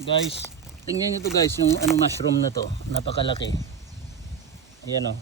Guys, tingnan nyo to guys, yung ano mushroom na to, napakalaki. Ayan oh.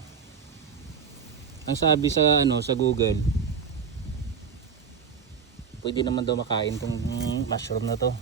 Ang sabi sa ano sa Google, pwede naman daw makain tong mushroom na to.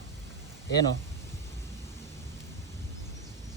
Ayan oh.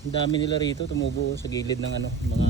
Ang dami nila rito tumubo sa gilid ng ano, mga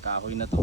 kahoy na to.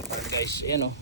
So, guys, ayan oh.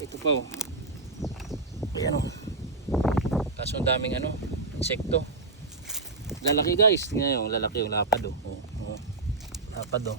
Ito pa oh. Ayan oh. Kaso ang daming ano, insekto. Lalaki guys, tingnan nyo, lalaki yung lapad oh. Lapad oh.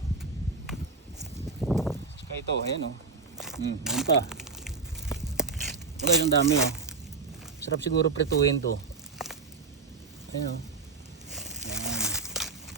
Saka ito, ayan oh. Ayan pa. Guys, ang dami oh. Sarap siguro prituhin to. Ayan oh. Ayan.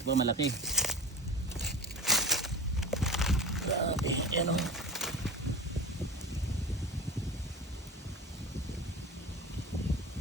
Diba malaki? Grabe, ayan oh.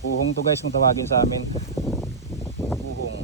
Puhong to guys kung tawagin sa amin. Puhong.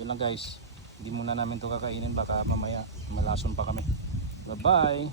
Yun lang guys. Hindi muna namin to kakainin, baka mamaya malason pa kami. Bye bye.